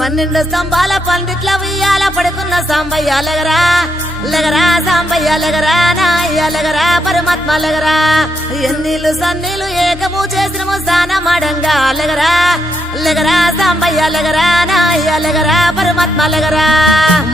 12 స్తంభాల పందిట్ల ఉయ్యాల పడుకున్న సాంబయ్య లగరా లగరా సాంబయ్య లగరా నాయ్య లగరా పరమాత్మ లగరా ఎన్నీళ్ళు సన్నీళ్ళు ఏకము చేసినము స్నానమాడంగా లగరా లగరా సాంబయ్య లగరా నాయ్య లగరా పరమాత్మ లగరా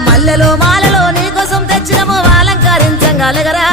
మల్లెలు మాలలు నీకోసం తెచ్చినము అలంకరించంగా లగరా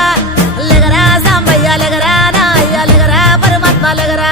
లగరా సాంబయ్య లగరా నాయ్య లగరా పరమాత్మ లగరా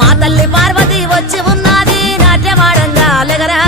మా తల్లి పార్వతి వచ్చి ఉన్నది నాట్యమాడంగా లగరా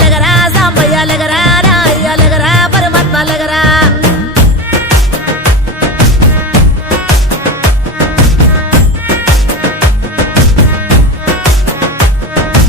లగరా సాంబయ్య లగరా నాయ్య లగరా పరమాత్మ లగరా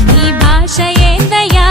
నీ భాష ఏందయ్యా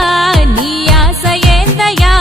నీ ఆశ ఏందయ్యా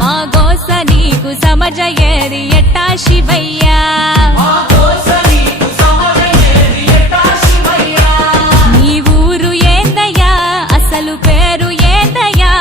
మా గోస నీకు సమజయేది ఎట్టా శివయ్యా నీ ఊరు ఏందయ్యా అసలు పేరు ఏందయ్యా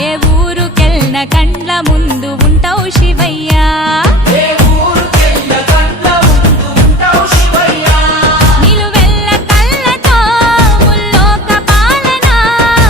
ఏ ఊరుకెళ్ళిన కండ్ల ముందు ఉంటావు శివయ్యా నిలువెల్ల కళ్ళతో ముల్లోక పాలన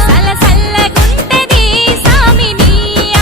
సలసల్లగుంటది సామి నీ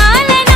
ఆలన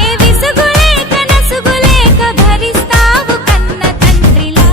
ఏ విసుగులేక నసుగులేక భరిస్తావు కన్న తండ్రిలా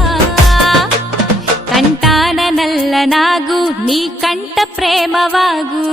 కంటాన నల్ల నాగు నీ కంట ప్రేమవాగు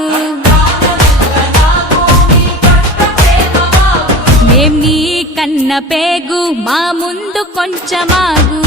మేం నీ కన్న పేగు మా ముందు కొంచెమాగు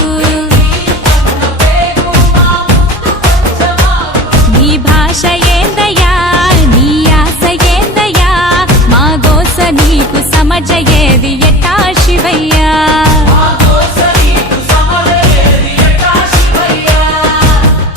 నీ భాష ఏందయ్యా నీ ఆశ ఏందయ్యా మా గోస నీకు సమజయేది ఎట్టా శివయ్యా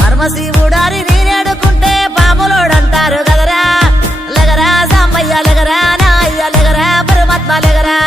పరమశివుడారి నేనేడుకుంటే పాములోడంటారు కదరా లగరా సాంబయ్య లగరా నాయ్య లగరా పరమాత్మ లగరా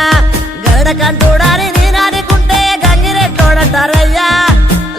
గరుడ కంటూడారి నేనాడుకుంటే గంగిరెట్టోడంటారయ్యా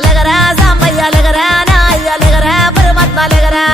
లగరా సాంబయ్య లగరా నాయ్య లగరా పరమాత్మ లగరా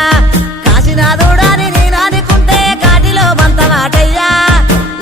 కాశీనాథుడాని నేనాడుకుంటే కాటిలో మంతమాటయ్యా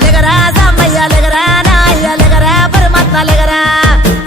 లగరా సాంబయ్య లగరా నాయ్య లగరా పరమాత్మ లగరా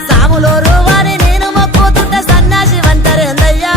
సాములో రూవాని నేను మొక్కుతుంటే సన్నాసి వంటరేందయ్యా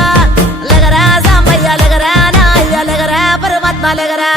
లగరా సాంబయ్య లగరా నాయ్య లగరా పరమాత్మ లగరా